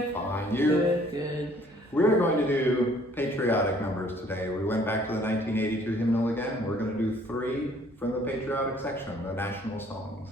doing? Fine, you? Good. We're going to do patriotic numbers today. We went back to the 1982 hymnal again. We're going to do 3 from the patriotic section, the national songs.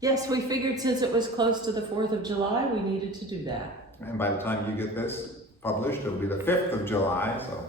Yes, we figured since it was close to the 4th of July, we needed to do that. And by the time you get this published, it'll be the 5th of July, so...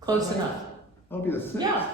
Close enough. It'll be the 6th. Yeah,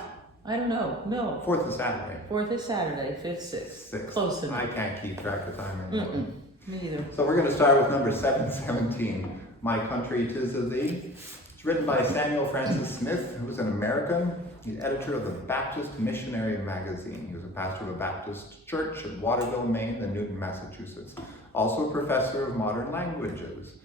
I don't know. No. 4th is Saturday. 4th is Saturday, 5th, 6th. 6th. Close enough. I can't keep track of time anymore. Me either. So we're going to start with number 717, My Country 'Tis of Thee. It's written by Samuel Francis Smith, who was an American. He's editor of the Baptist Missionary Magazine. He was a pastor of a Baptist church in Waterville, Maine, and Newton, Massachusetts. Also a professor of modern languages.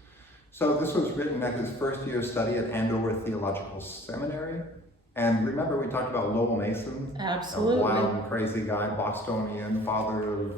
So this was written at his first year of study at Andover Theological Seminary. And remember we talked about Lowell Mason? Absolutely. A wild and crazy guy, Bostonian, father of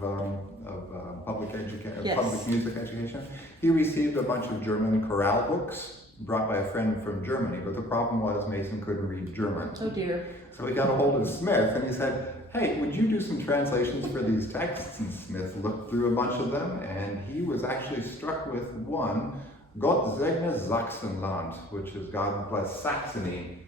public music education. He received a bunch of German chorale books brought by a friend from Germany, but the problem was Mason couldn't read German. Oh dear. So he got a hold of Smith and he said, hey, would you do some translations for these texts? And Smith looked through a bunch of them and he was actually struck with one, Gott segne Sachsenland, which is God bless Saxony.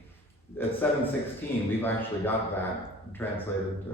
At 716, we've actually got that translated,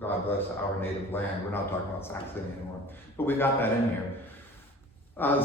God bless our native land. We're not talking about Saxony anymore, but we got that in here.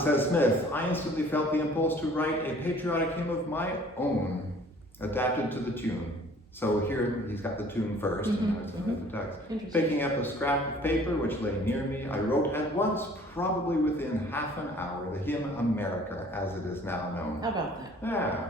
Says Smith, I instantly felt the impulse to write a patriotic hymn of my own, adapted to the tune. So here he's got the tune first, and the text. Picking up a scrap of paper which lay near me, I wrote at once, probably within half an hour, the hymn America, as it is now known. How about that? Yeah.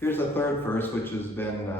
Here's a third verse which has been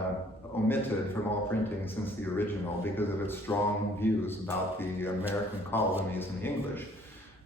omitted from all printing since the original because of its strong views about the American colonies and the English.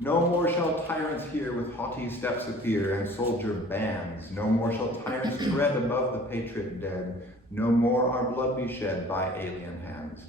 No more shall tyrants here with haughty steps appear and soldier bands. No more shall tyrants tread above the patriot dead. No more our blood be shed by alien hands.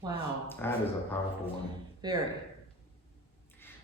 Wow. That is a powerful one. Very.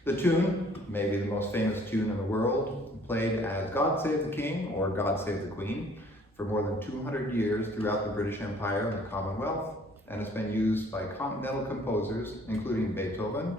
The tune, maybe the most famous tune in the world, played as God Save the King or God Save the Queen for more than 200 years throughout the British Empire and the Commonwealth, and it's been used by continental composers, including Beethoven.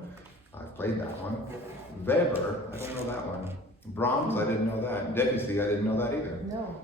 I've played that one. Weber, I don't know that one. Brahms, I didn't know that. Debussy, I didn't know that either. No.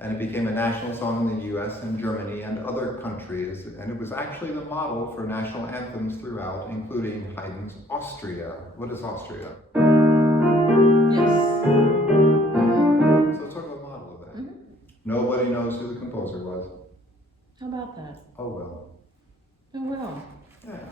And it became a national song in the US and Germany and other countries, and it was actually the model for national anthems throughout, including Haydn's Austria. What is Austria? Yes. So it's sort of a model of that. Nobody knows who the composer was. How about that? Oh well. Oh well. Yeah.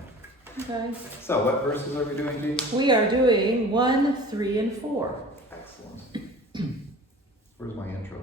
Okay. So what verses are we doing, Dee? We are doing 1, 3, and 4. Excellent. Where's my intro?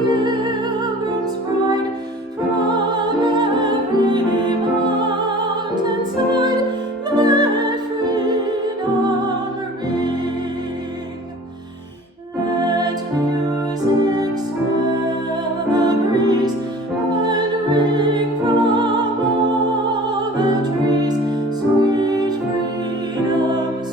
Yeah.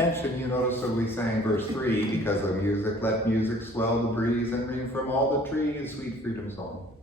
attention, you notice that we sang verse 3, because of music, let music swell the breeze and ring from all the trees, sweet freedom song.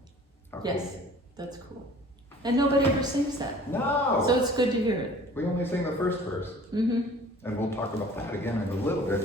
How cool. Yes, that's cool. And nobody ever sings that. No! So it's good to hear it. We only sing the first verse. Mm-hmm. And we'll talk about that again in a little bit.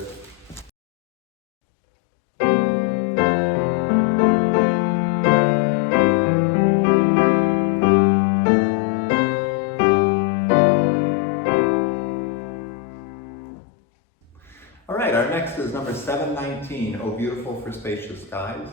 All right, our next is number 719, "O Beautiful for Spacious Skies."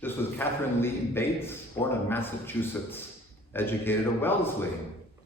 This was Catherine Lee Bates, born in Massachusetts, educated at Wellesley.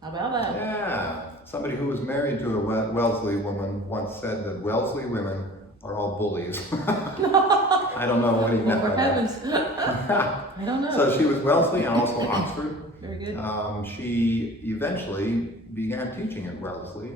How about that? Yeah, somebody who was married to a Wellesley woman once said that Wellesley women are all bullies. I don't know what he meant For by that. heavens. I don't know. So she was Wellesley and also Oxford. Very good. She eventually began teaching at Wellesley,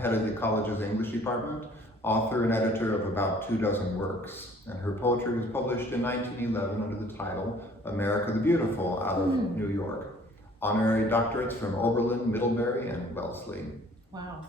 head of the college's English department, author and editor of about 24 works, and her poetry was published in 1911 under the title America the Beautiful out of New York. Honorary doctorates from Oberlin, Middlebury, and Wellesley. Wow.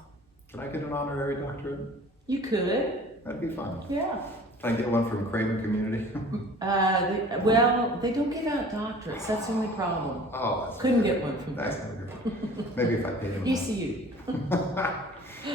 Can I get an honorary doctorate? You could. That'd be fun. Yeah. Can I get one from Craven Community? They don't give out doctorates. That's the only problem. Oh, that's Couldn't get one from That's good. Maybe if I paid him. ECU.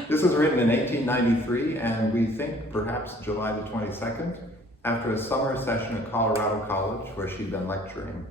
This was written in 1893, and we think perhaps July the 22nd, after a summer session at Colorado College, where she'd been lecturing.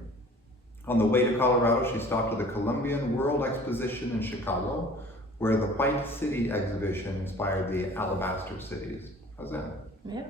On the way to Colorado, she stopped at the Columbian World Exposition in Chicago, where the White City exhibition inspired the Alabaster Cities. How's that? Yeah.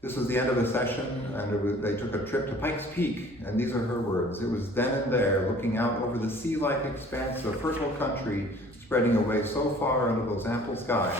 This was the end of the session, and they took a trip to Pikes Peak, and these are her words. "It was then and there, looking out over the sea-like expanse of fertile country, spreading away so far under those ample skies,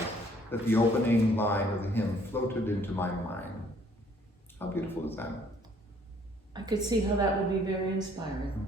that the opening line of the hymn floated into my mind." How beautiful is that? I could see how that would be very inspiring.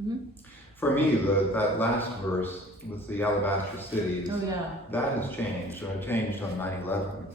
Mm-hmm. For me, that last verse with the Alabaster Cities, Oh, yeah. that has changed, and it changed on 9/11.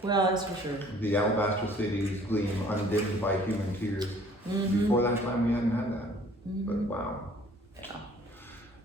Well, that's for sure. The Alabaster Cities gleam undimmed by human tears. Mm-hmm. Before that time, we hadn't had that. Mm-hmm. But wow. Yeah.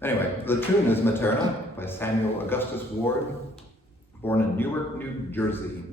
Anyway, the tune is Materna by Samuel Augustus Ward, born in Newark, New Jersey.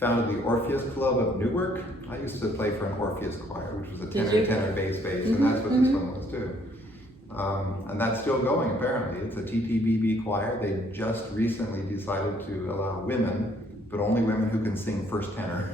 Founded the Orpheus Club of Newark. I used to play for an Orpheus choir, which was a tenor, bass, and that's what this one was too. And that's still going, apparently. It's a TTBB choir. They just recently decided to allow women, but only women who can sing first tenor.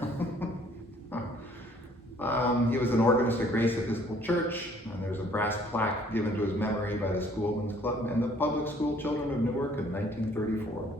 He was an organist at Grace Episcopal Church, and there's a brass plaque given to his memory by the Schoolmen's Club and the Public School Children of Newark in 1934.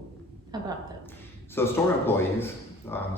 How about that? So store employees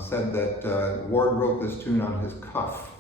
said that Ward wrote this tune on his cuff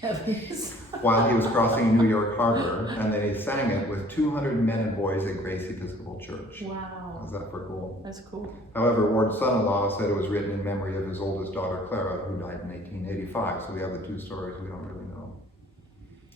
Heavens. while he was crossing New York Harbor, and then he sang it with 200 men and boys at Grace Episcopal Church. Wow. How's that for cool? That's cool. However, Ward's son-in-law said it was written in memory of his oldest daughter, Clara, who died in 1885, so we have the two stories we don't really know.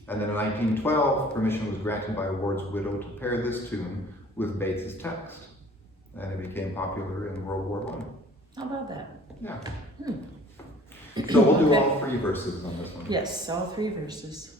And then in 1912, permission was granted by Ward's widow to pair this tune with Bates's text, and it became popular in World War I. How about that? Yeah. So we'll do Okay. all 3 verses on this one. Yes, all 3 verses.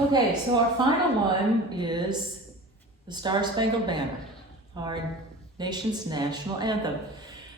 Okay, so our final one is the Star-Spangled Banner, our nation's national anthem.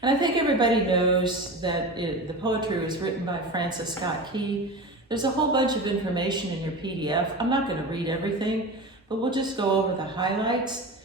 And I think everybody knows that the poetry was written by Francis Scott Key. There's a whole bunch of information in your PDF. I'm not going to read everything, but we'll just go over the highlights.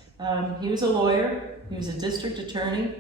He was a lawyer, he was a district attorney,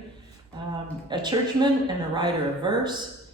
a churchman and a writer of verse.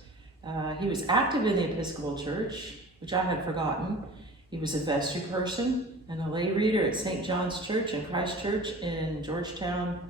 He was active in the Episcopal Church, which I had forgotten. He was a vestry person and a lay reader at St. John's Church and Christ Church in Georgetown,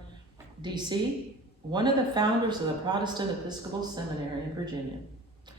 D.C., one of the founders of the Protestant Episcopal Seminary in Virginia.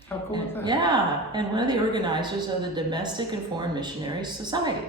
How cool is that? Yeah, and one of the organizers of the Domestic and Foreign Missionary Society.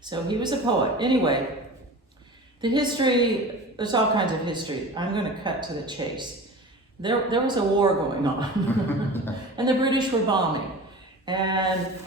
So he was a poet. Anyway, the history, there's all kinds of history. I'm going to cut to the chase. There was a war going on, and the British were bombing. And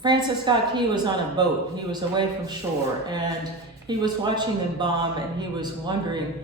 Francis Scott Key was on a boat. He was away from shore, and he was watching them bomb, and he was wondering,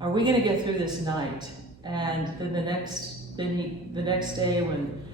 are we going to get through this night? And then the next day, when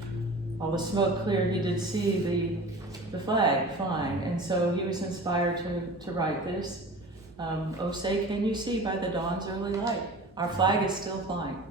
all the smoke cleared, he did see the flag flying, and so he was inspired to write this. Oh, say, can you see by the dawn's early light? Our flag is still flying.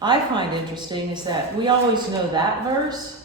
I find interesting is that we always know that verse,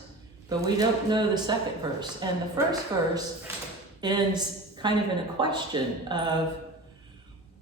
but we don't know the second verse. And the first verse ends kind of in a question of,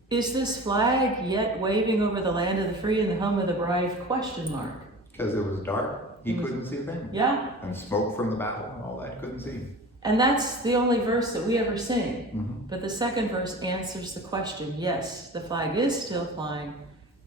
is this flag yet waving over the land of the free and the home of the brave? Question mark. Because it was dark, he couldn't see a thing. Yeah. And smoke from the battle and all that, couldn't see. And that's the only verse that we ever sing. Mm-hmm. But the second verse answers the question. Yes, the flag is still flying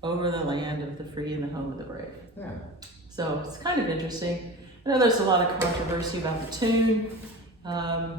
over the land of the free and the home of the brave. Yeah. So it's kind of interesting. I know there's a lot of controversy about the tune. I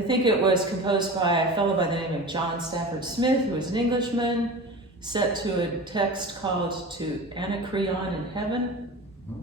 think it was composed by a fellow by the name of John Stafford Smith, who was an Englishman, set to a text called To Anacreon in Heaven. Mm-hmm.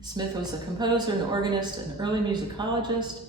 Smith was a composer, an organist, an early musicologist.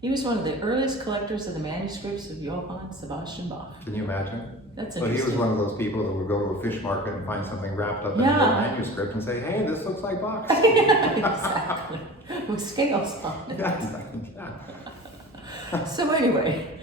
He was one of the earliest collectors of the manuscripts of Johann Sebastian Bach. Can you imagine? That's Well, he interesting. was one of those people that would go to a fish market and find something wrapped up in a manuscript and say, hey, this looks like Bach's. Exactly. With scales on it. Yeah. So anyway,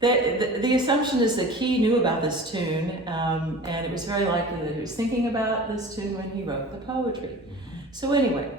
the assumption is that Key knew about this tune, and it was very likely that he was thinking about this tune when he wrote the poetry. So anyway,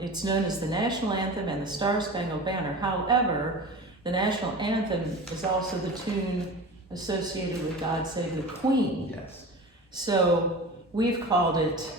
it's known as the national anthem and the Star-Spangled Banner. However, the national anthem is also the tune associated with God Save the Queen. Yes. So we've called it,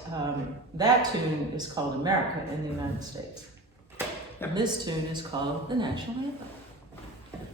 that tune is called America in the United States. And this tune is called the national anthem.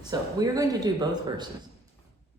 So we're going to do both verses.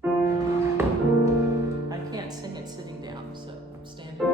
I can't sing it sitting down, so I'm standing up.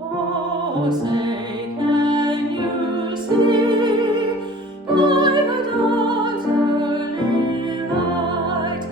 Oh, say, can you see by the dawn's early light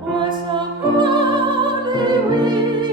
what so proudly we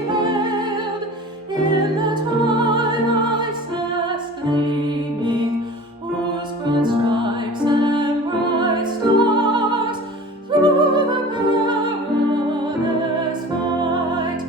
hailed in the twilight's last gleaming, whose broad stripes and bright stars through the perilous fight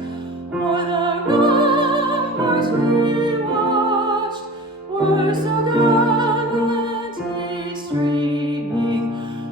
o'er the ramparts we watched were so gallantly streaming,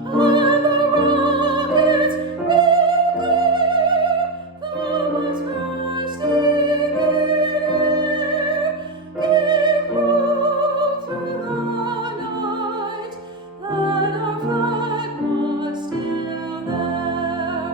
and the rockets reappear, the bullets bursting in air, gave proof through the night that our flag was still there.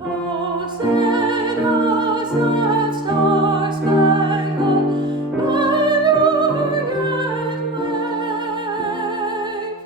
Oh, send us that star-spangled banner yet wave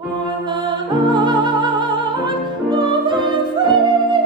o'er the land of the free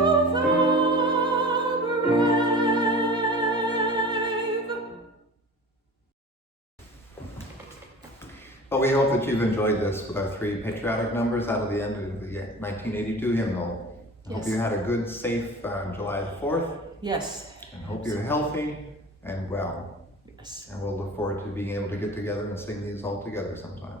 But we hope that you've enjoyed this with our 3 patriotic numbers out of the end of the 1982 hymnal. I hope Yes. you had a good, safe July the 4th, Yes. and hope you're healthy and well. Yes. And we'll look forward to being able to get together and sing these all together sometime.